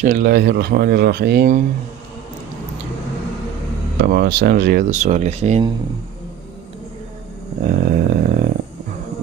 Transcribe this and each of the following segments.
Bismillahirrahmanirrahim. Pembahasan Riyadhus Shalihin,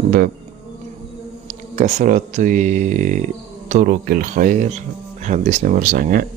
bab kasratu turuqil khair, hadis nomor sangat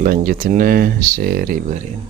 lanjutnya seri barin.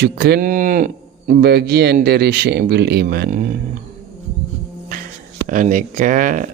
Juga bagian dari syai'bil iman aneka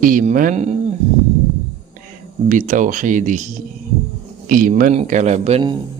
iman bitauhidihi, iman kalaban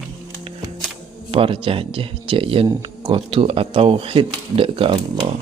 parcajah jayan kotu atau hid dek ke Allah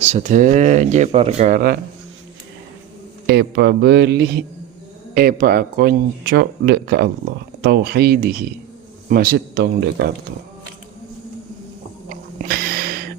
sateja perkara epa belih epa konco dek ke Allah tauhidihi masih tong dek ke Allah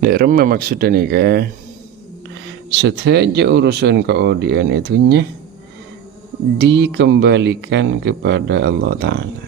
dek remah maksudnya nih kah sateja urusan keodian itunya dikembalikan kepada Allah Ta'ala.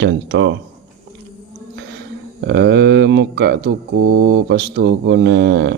Contoh muka tuku pas tukuna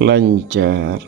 lancar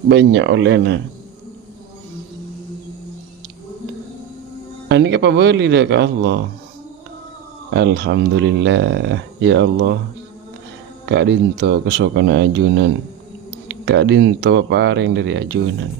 banyak olehna ani apa beli dah ke Allah. Alhamdulillah ya Allah kak dinto kesokana ajunan kak dinto paring dari ajunan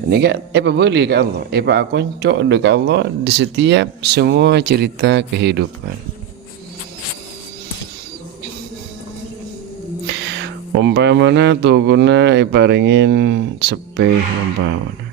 ini kak apa boleh ke Allah apa akoncok ke Allah di setiap semua cerita kehidupan. Umpamana tuh guna paringin sepeh umpamana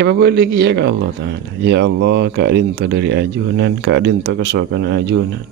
apa boleh ya ke Allah Ta'ala ya Allah kak dinto dari ajunan kak dinto kesokan ajunan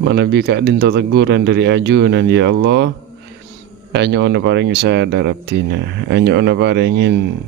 mana bi kak dinto teguran dari ajunan ya Allah hanya ona paring sadar abtina hanya ona paringin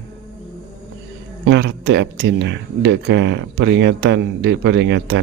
ngerti abtina deka peringatan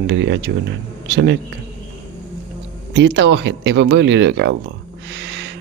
dari ajunan senek kita wahid apa boleh deka Allah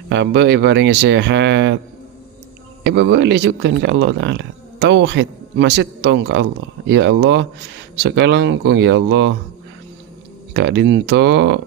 aba paringin sehat apa boleh juga ke Allah Ta'ala tauhid masih tong ke Allah ya Allah sekarang kung ya Allah kak dinto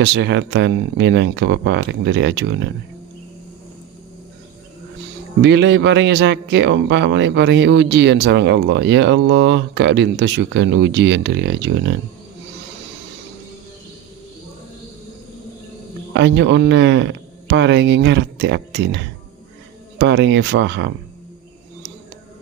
kesehatan minang kepaparing dari ajunan bila iparingi sakit umpamanya iparingi ujian sareng Allah ya Allah kak dinto syukan ujian dari ajunan anyo ona paringi ngerti abdina paringi faham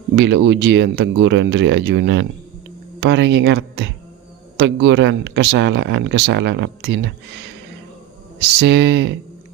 bila ujian teguran dari ajunan paringi ngerti teguran kesalahan abdina se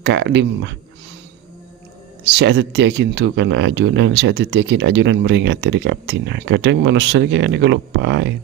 kadimah saya yakin tu kana ajunan saya yakin ajunan meringat dari abdina kadang manusia kan kelupain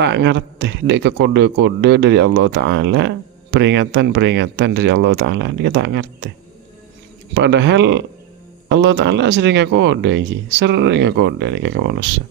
tak ngerti dek kode-kode dari Allah Ta'ala peringatan dari Allah Ta'ala dia tak ngerti padahal Allah Ta'ala sering ngakode nih ke manusia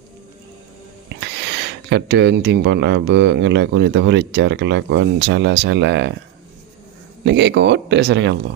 kadang tingpon abe ngelakoni tafricar kelakuan salah-salah ini kayak kode sering Allah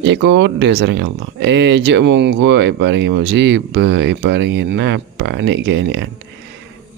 ya kode sering Allah jek monggo paringi musibah paringi napa nek genian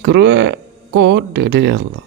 kedua kode dari Allah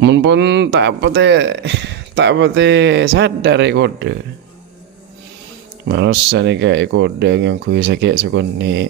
mun pun tak pate sadar kode manusia nih kayak kode yang kuwi sakit sukun nih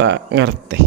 tak ngerti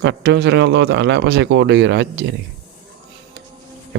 kadang sering Allah Ta'ala apa saya kode raja nih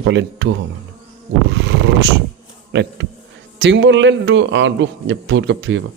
paling duh urus nedu timbul lendu aduh nyebut kebiwa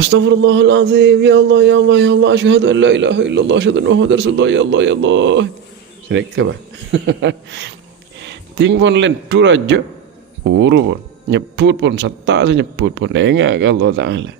astagfirullahaladzim ya Allah ya Allah ya Allah asyhadu an la ilaha illallah asyhadu anna muhammadar rasulullah ya Allah ya Allah senek apa timbul lendu raja pun nyebut pun serta nyebut pun enggak ke Allah Ta'ala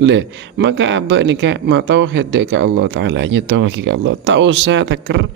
le maka abah nikah ma tauhid ke Allah Ta'ala nyetong ke Allah tak usah taker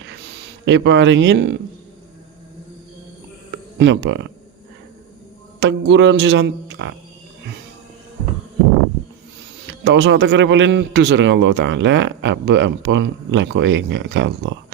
paringin napa teguran si santa tak usah taker paling dosa dengan Allah Ta'ala abah ampun laku enggak ke Allah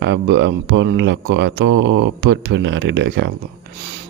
abah ampun laku atau benar ke Allah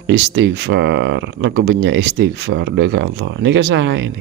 istighfar laku banyak istighfar ke Allah nikah sah ini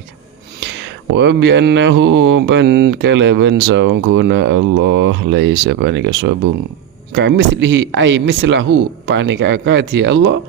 wa bi annahu ban kalaban saungkuna Allah laisa panika sobung kamitslihi ay mislahu panika akati Allah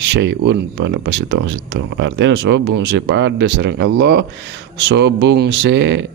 syai'un pana pasitong-sitong. Artinya sobung se pada sareng Allah, sobung se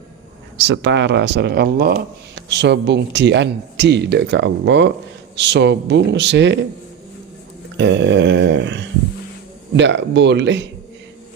setara sareng Allah, sobung dianti dek Allah, sobung se dak boleh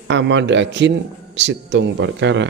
amadakin situng perkara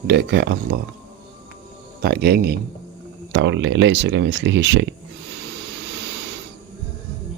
dek Allah. Tak genging, tak oleh laisa kamitslihi syai'.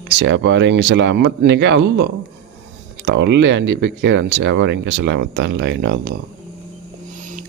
Siapa yang selamat nika Allah. Tak oleh yang dipikiran siapa yang keselamatan lain Allah.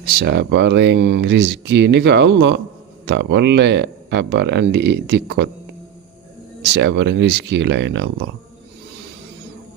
Siapa yang rizki nika Allah. Tak boleh apa yang diiktikot siapa yang rizki lain Allah.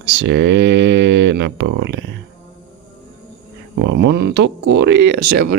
Kenapa boleh? Wamun toko ria siapa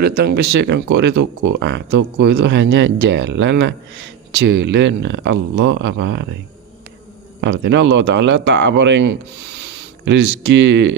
datang ke siapa kori toko. Toko itu hanya jalan jalan Allah apa hari. Artinya Allah Ta'ala tak apa yang rizki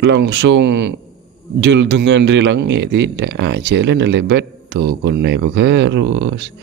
langsung jul dengan dari langit, tidak. Jalan lebat tu kunai berkerus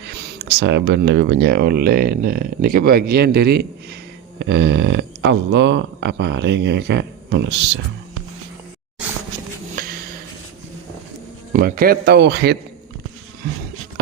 sabar nabi banyak oleh. Ini kebagian dari Allah apa hari yang manusia. Maka tauhid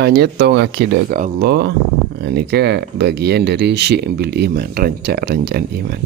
hanya tahu akidah ke Allah. Ini ke bagian dari syi'bil iman, rancak-rancaan iman.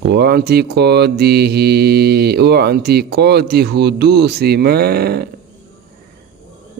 Wa antiqadi hudusi ma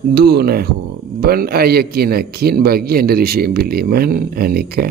dunahu. Ban ayakinakin bagian dari syi'bil iman. Ini ke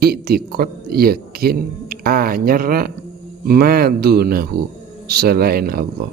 i'tiqad yakin anyara ma dunahu selain Allah.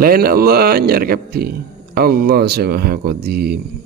Lain Allah anyar kapi. Allah Maha Qadim.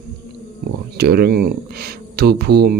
Jarang tubuh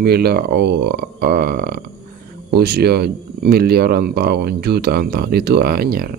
usia miliaran tahun, jutaan tahun itu anyar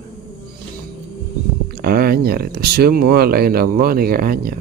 itu semua lain Allah ni anyar.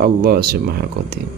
Allah Maha Qadim.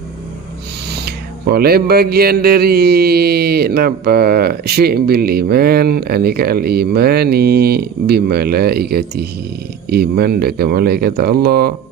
Oleh bagian dari napa syi'bil iman anika al imani bi malaikatihi, iman dengan malaikat Allah.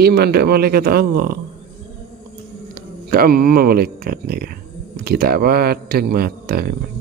Iman dengan malaikat Allah. Kamma malaikat ni kita padang mata memang.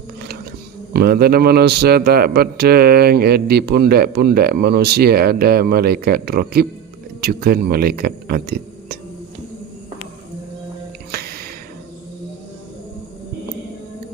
Mata manusia tak padang. Di pundak-pundak manusia ada malaikat raqib, juga malaikat atid.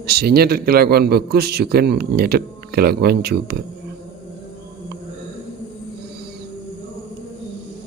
Senyadat kelakuan bagus juga menyadat kelakuan coba.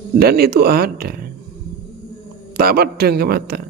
Dan itu ada. Tak padang ke mata.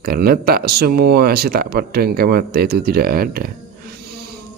Karena tak semua si tak padang ke mata itu tidak ada.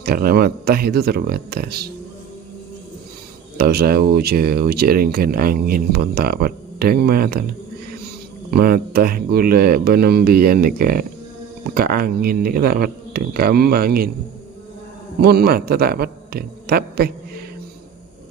Karena mata itu terbatas. Tahu saya ringkan angin pun tak padang mata. Mata gula benembian ni ke angin ni tak padang, ke angin. Mun mata tak padang, tapi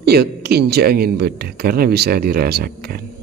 yakin je angin beda karena bisa dirasakan.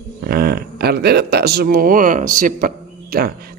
Artinya tak semua sifat,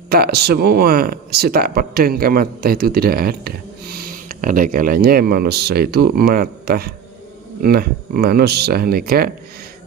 tak semua si tak padang ke mata itu tidak ada. Ada kalanya manusia itu mata. Nah manusia nika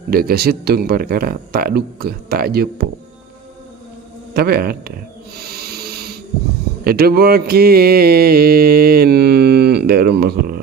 deka situng perkara tak duka, tak jepuk. Tapi ada. Itu mungkin dari rumah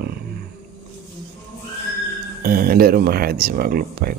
dari rumah hadis mak lupa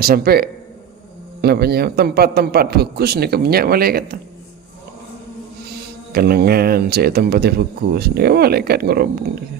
sampai namanya tempat-tempat bagus nih banyak malaikat. Kenangan saya tempatnya bagus nih malaikat ngerobong nih.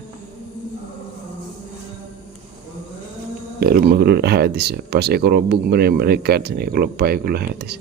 Dari rumah hadis pas ekorobong bener malaikat nih lupa ikut hadis.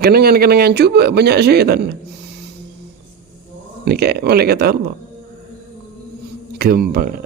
Kenangan-kenangan coba banyak syaitan. Ini kayak malaikat Allah. Gembang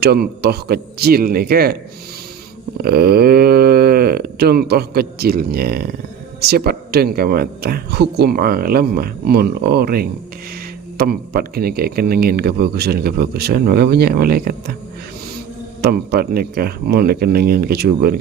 contoh kecil nih kayak contoh kecilnya sifat dengan mata hukum alam mah mun orang tempat kini kayak keningin kebagusan maka banyak malaikat tempat nikah mun keningin kecubaan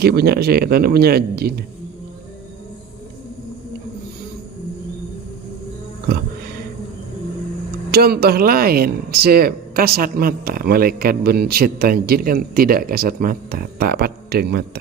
ki banyak syaitan banyak jin. Contoh lain, kasat mata. Malaikat ben setan jin kan tidak kasat mata, tak padeng mata.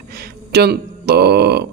Contoh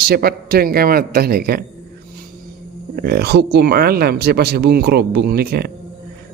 sepadeng ka mata nih kak. Hukum alam sepasih bungkrobung nih kak.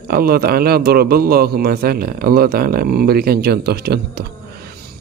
Allah Ta'ala daraballahu mathala. Allah Ta'ala memberikan contoh-contoh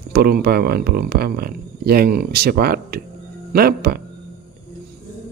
perumpamaan-perumpamaan yang sepadan. Napa?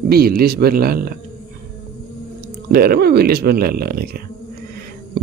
Bilis ben lala. Daerah mah bilis ben lala nikah.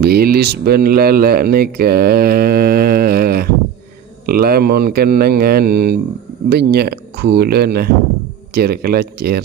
Bilis ben lala nikah. Lamun kenangan banyak kulana cer-kelacer,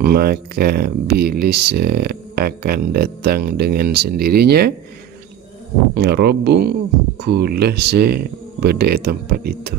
maka bilis akan datang dengan sendirinya ngerobung kula sebeda tempat itu.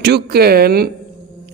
Cukan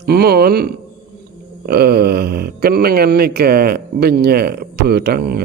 mon kenangan nikah banyak pedang,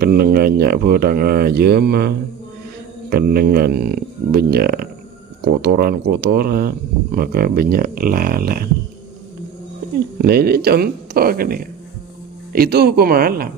kenangannya pedang aja mah, kenangan banyak kotoran-kotoran, maka banyak lalan. Nah ini contoh kan ya. Itu hukum alam.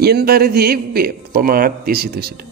Yang tarik tibi otomatis itu sudah.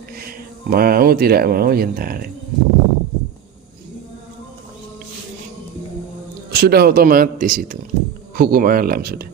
Mau tidak mau yang tarik. Sudah otomatis itu hukum alam sudah.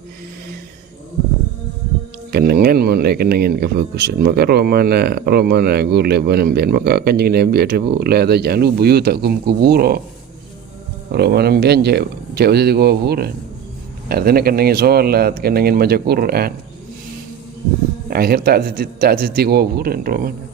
Kenangan mun kenangan kefokusan, maka romana gule banembian, maka kanjeng Nabi ada bu la tajalu buyutakum kubura. Romana mbian jauh dari kuburan. Artinya kenangin sholat, kenangin baca Quran. Akhir tak jadi kuburan romana.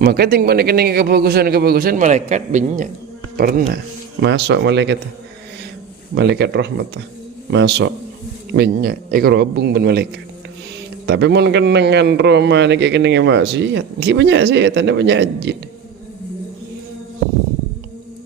Maka ting mana keningin kebagusan malaikat banyak pernah masuk malaikat rahmat masuk banyak robung ben malaikat. Tapi mun kenangan Roma ni kenangan maksiat, ki banyak setan ada banyak jin.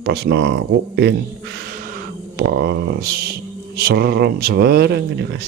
Pas nakuin, pas serem sebarang kan pas.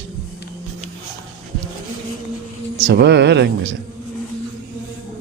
Sebarang bisa.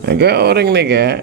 Agak orang nega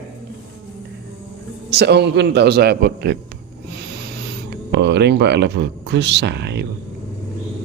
seongkun tak usah potret. Orang pak lah bagus saya.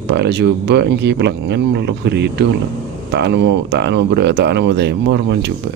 Pak lah coba ngki pelangan melalui berido lah. Tak mau demor man coba.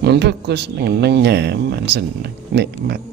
Man bagus neng nyaman senang nikmat.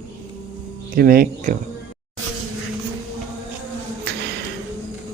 Kini kau.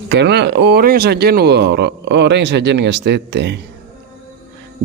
Karena orang saja ngastete.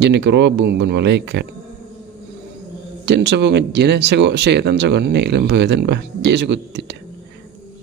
Jadi kerobong pun malaikat. Jen sabung jene segok setan segok ni lembatan bah je sekut tidak.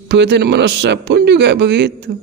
Badan manusia pun juga begitu.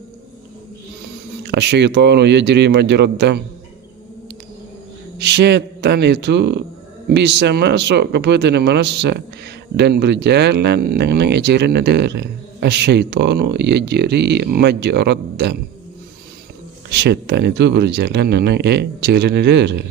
Asyaitanu yajri majrad dam. Setan itu bisa masuk ke badan manusia dan berjalan nang ejaran darah. Asyaitanu yajri majrad dam. Setan itu berjalan nang ejaran darah.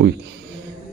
Wih,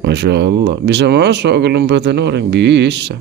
Masya Allah, bisa masuk ke lembatan orang, bisa.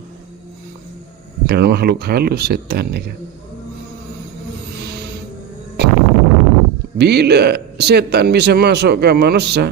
Karena makhluk halus setan kan. Bila setan bisa masuk ke manusia,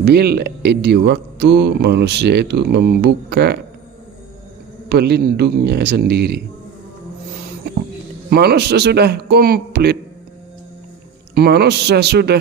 bila di waktu manusia itu membuka pelindungnya sendiri, manusia sudah komplit, manusia sudah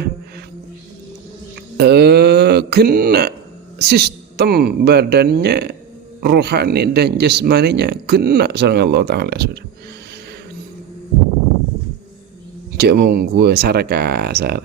kena sistem badannya, rohani dan jasmaninya kena sareng Allah Ta'ala sudah. Cek monggo sarakasar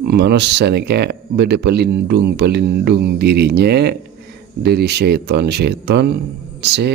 manusia ni kayak beda pelindung dirinya dari syaitan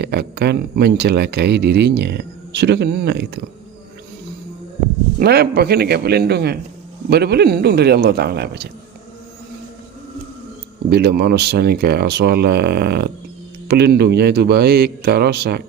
akan mencelakai dirinya. Sudah kena itu. Kenapa kena kayak pelindungnya? Beda pelindung dari Allah Ta'ala baca. Bila manusia ni kayak salat, pelindungnya itu baik, tak rosak.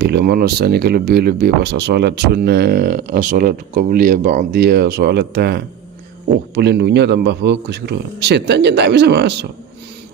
Bila manusia ni lebih pas salat sunnah, salat qabliyah, ba'diyah, salat ta, pelindungnya tambah fokus. Setan je tak bisa masuk.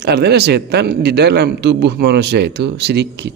Artinya setan di dalam tubuh manusia itu sedikit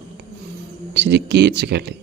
sekali.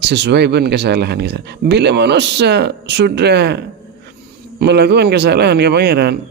Sesuai dengan kesalahan. Bila manusia sudah melakukan kesalahan ke pangeran,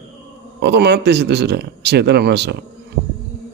otomatis itu sudah setan masuk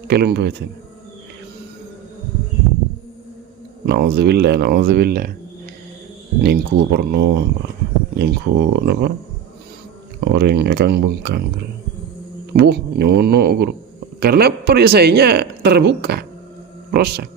ke lembatan. Naudzubillah, naudzubillah. Ningku porno, ningku apa? Orang akan bengkang. Nyono guru. Karena perisainya terbuka, rusak.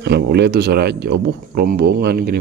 Karena boleh itu saraja, rombongan gini.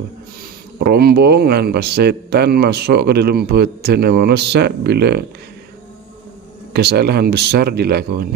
Rombongan pas setan masuk ke dalam badan manusia bila kesalahan besar dilakukan.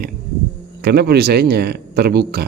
Karena perisainya terbuka,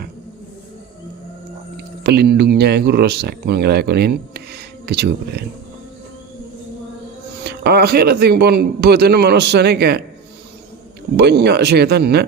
pelindungnya itu rusak mengelakukan kecobaan. Akhirnya tingpon badan manusia ni kan banyak setan nak.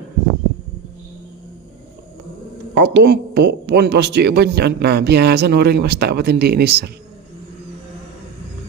Tumpuk pun pasti banyak. Nah biasa orang pas tak patin di nisar.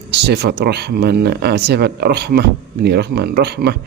Sifat rahman, sifat rahmah, ini rahmah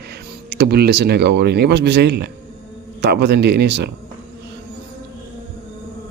kebulasan agak orang ini pas bisa hilang. Tak patin di nisar.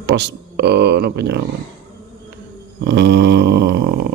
Pas namanya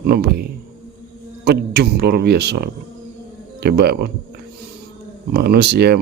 nampai kejam luar biasa. Coba pun manusia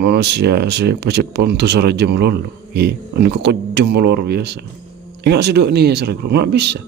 saya pacet pon tu sarajam lolo. Ini kok kejam luar biasa. Enggak sedok ni sarang mak bisa.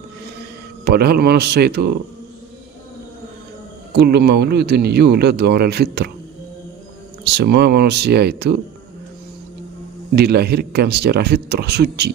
Padahal manusia itu kullu mauludun yuladu 'alal fitrah. Semua manusia itu dilahirkan secara fitrah suci.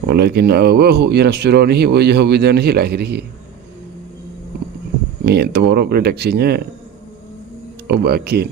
Walakin awahu yansuranihi wa yahwidanihi lahirihi. Ini tawarab redaksinya Obakin.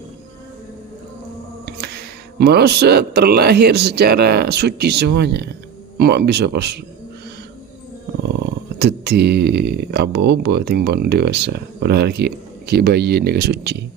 Manusia terlahir secara suci semuanya. Mak bisa pas teti abo-abo timbang dewasa. Padahal ki bayi ni ke suci.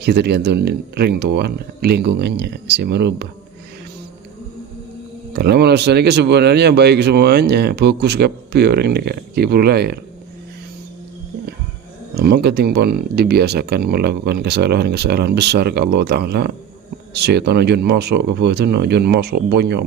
Kita tergantung ring tuan lingkungannya si merubah. Karena manusia ni sebenarnya baik semuanya, bagus kapi orang ni ki perlu lahir. Maka timbang dibiasakan melakukan kesalahan-kesalahan besar ke Allah Taala. Syaitan ajon masuk ke badan, ajon masuk banyak.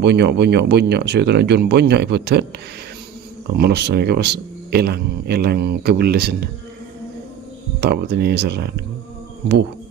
Syaitan ajon banyak ibadat. Manusia ni pas elang kebulasan. Tak betul ni seran.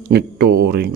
Nyecoring,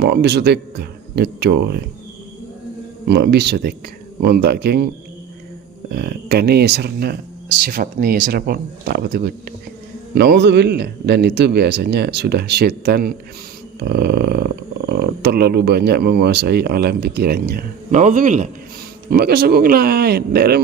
mak bisa tek nyecoring. Mak bisa tek. Montaking kani serna sifat ni serapon tak betul. Naudzubillah. Dan itu biasanya sudah syaitan terlalu banyak menguasai alam pikirannya. Naudzubillah. Maka sebung lain dari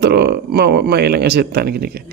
terus mau hilang setan gini kan.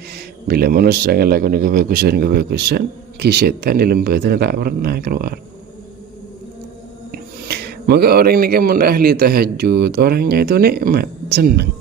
Bila manusia melakukan kebagusan, ki setan dalam badan tak pernah keluar. Maka orang ini kan ahli tahajud, orangnya itu nikmat, senang.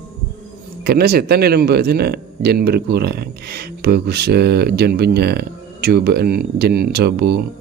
Karena setan dalam badan jangan berkurang. Bagus jangan punya cobaan jangan sabung.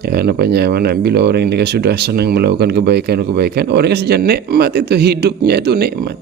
Ya, mana bila orang ini sudah senang melakukan kebaikan, orang saja nikmat itu hidupnya itu nikmat.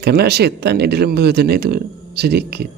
Karena setan di dalam badan itu sedikit.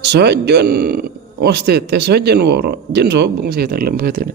Sajan ostete, sajan woro, jen sobung setan dalam badan.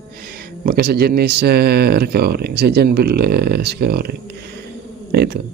Maka sejenis ke orang, sejan belas ke orang. Itu.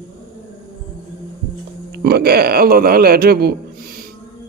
Maka Allah Taala ada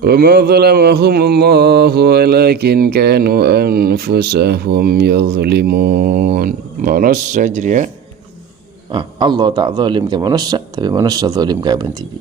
وَمَا ظَلَمَهُمُ اللَّهُ وَلَكِنْ كَانُوا أَنفُسَهُمْ يَظْلِمُونَ. Manusia jadi Allah tak zalim ke manusia, tapi manusia zalim ke abang-tibi.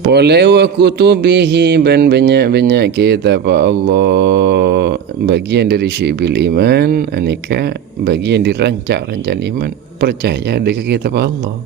Boleh wa kutubihi dan banyak-banyak kitab Allah. Bagian dari syibil iman, aneka bagian dirancang iman, percaya dengan kitab Allah.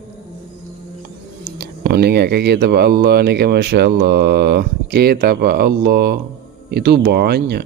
Mengingat kitab Allah ni kan Masya Allah. Kitab Allah itu banyak.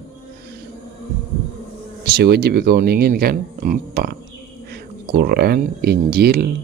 Sewajib kau ingin kan 4. Quran, Injil,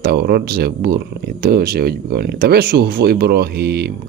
Taurat, Zabur. Itu sewajib kau ingin. Tapi Suhuf Ibrahim,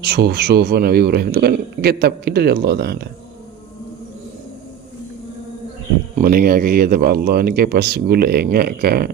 Suhuf Nabi Ibrahim itu kan kitab kita dari Allah Ta'ala. Mengingat kitab Allah ni kan pas gula ingat kan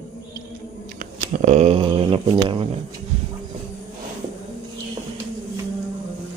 punya mana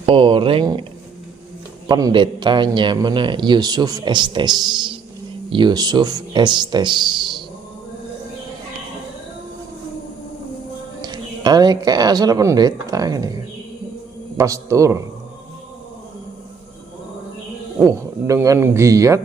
orang pendetanya mana Yusuf Estes aneka asal pendeta ini pastor dengan giat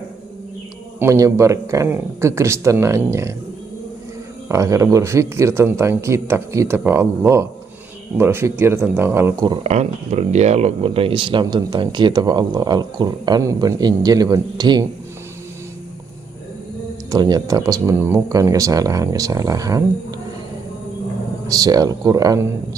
menyebarkan kekristenannya. Akhirnya berpikir tentang kitab-kitab Allah, berpikir tentang Al-Quran, berdialog tentang Islam, tentang kitab Allah, Al-Quran dan Injil penting. Ternyata pas menemukan kesalahan-kesalahan, si Al-Quran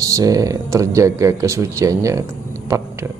terjaga kesuciannya pada.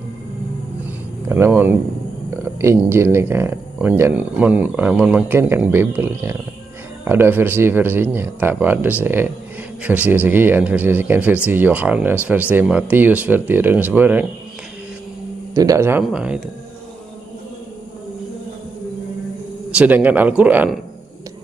Karena Injil nih kan mungkin kan Bible kan. Ada versi-versinya, tak ada versi sekian, versi Yohanes, versi Matius, versi dan sebagainya. Itu tidak sama itu. Sedangkan Al-Quran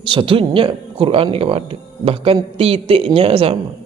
satunya Quran ini kepada, bahkan titiknya sama.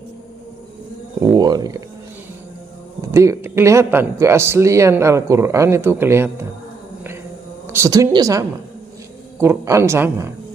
Wah, jadi kelihatan keaslian Al-Quran itu kelihatan. Satunya sama, Quran sama.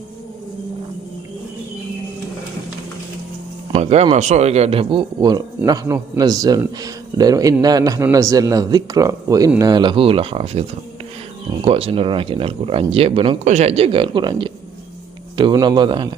Maka masuk ke dahabu nahnu nazzalna dzikra wa inna lahu lahafizun. Engkau senerakin Al-Quran je, benar engkau saya jaga Al-Quran je. Tuhan Allah Ta'ala.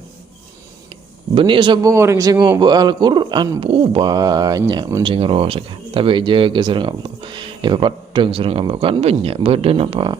Benih sabung orang sing ngomong Al-Quran banyak mun sing ngerosak. Tapi jaga serang Allah. Ya padang serang Allah kan banyak. Badan apa?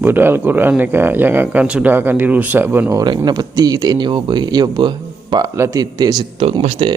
Badan Al-Quran yang sudah akan dirusak ban orang. Napa titik ini yoba pak lah titik situ pasti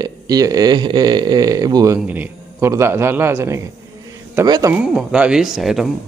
buang gini. Kalau tak salah sana. Tapi temu tak bisa temu.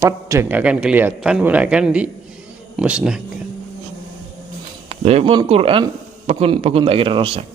Padang akan kelihatan pun akan dimusnahkan. Dari pun Quran pakun tak kira rosak.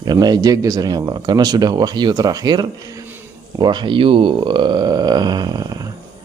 Karena jaga sering Allah. Karena sudah wahyu terakhir, wahyu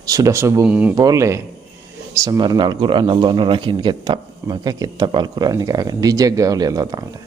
sudah sobung boleh semaran Al-Quran Allah nurakin kitab, maka kitab Al-Quran ini akan dijaga oleh Allah Ta'ala.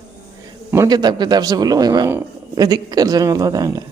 Mungkin kitab-kitab sebelum memang dikir sering Allah Ta'ala.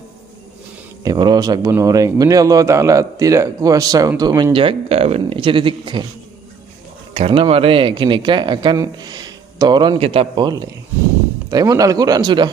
Rosak pun orang. Benar Allah Ta'ala tidak kuasa untuk menjaga. Jadi dikir. Karena mereka kini akan turun kitab boleh. Tapi Al-Quran sudah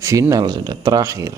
final, sudah terakhir.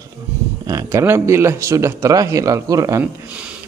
Nah, karena bila sudah terakhir Al-Quran,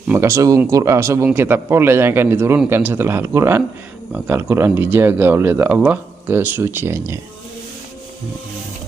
maka sebelum kitab boleh yang akan diturunkan setelah Al-Quran, maka Al-Quran dijaga oleh Allah kesuciannya.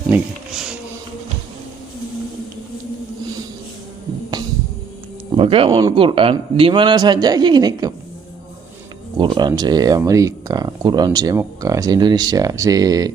Nih. Maka Quran di mana saja gini ke. Quran se Amerika, Quran se Mekah, se Indonesia, se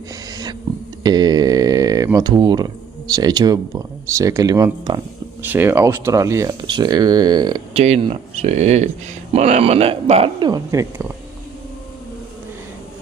Madhur, se Jawa, se Kalimantan, se Australia, se China, se mana-mana ada mereka.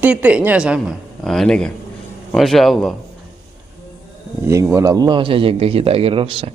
Titiknya sama. Ah ini kan. Masya Allah. Yang buat Allah saja kita akan rosak.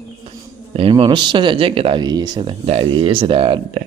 Dan manusia saja kita bisa, tidak bisa, tidak ada.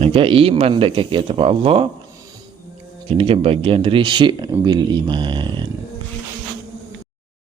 Maka iman dekat kita Allah ini kan bagian dari syi'bil iman.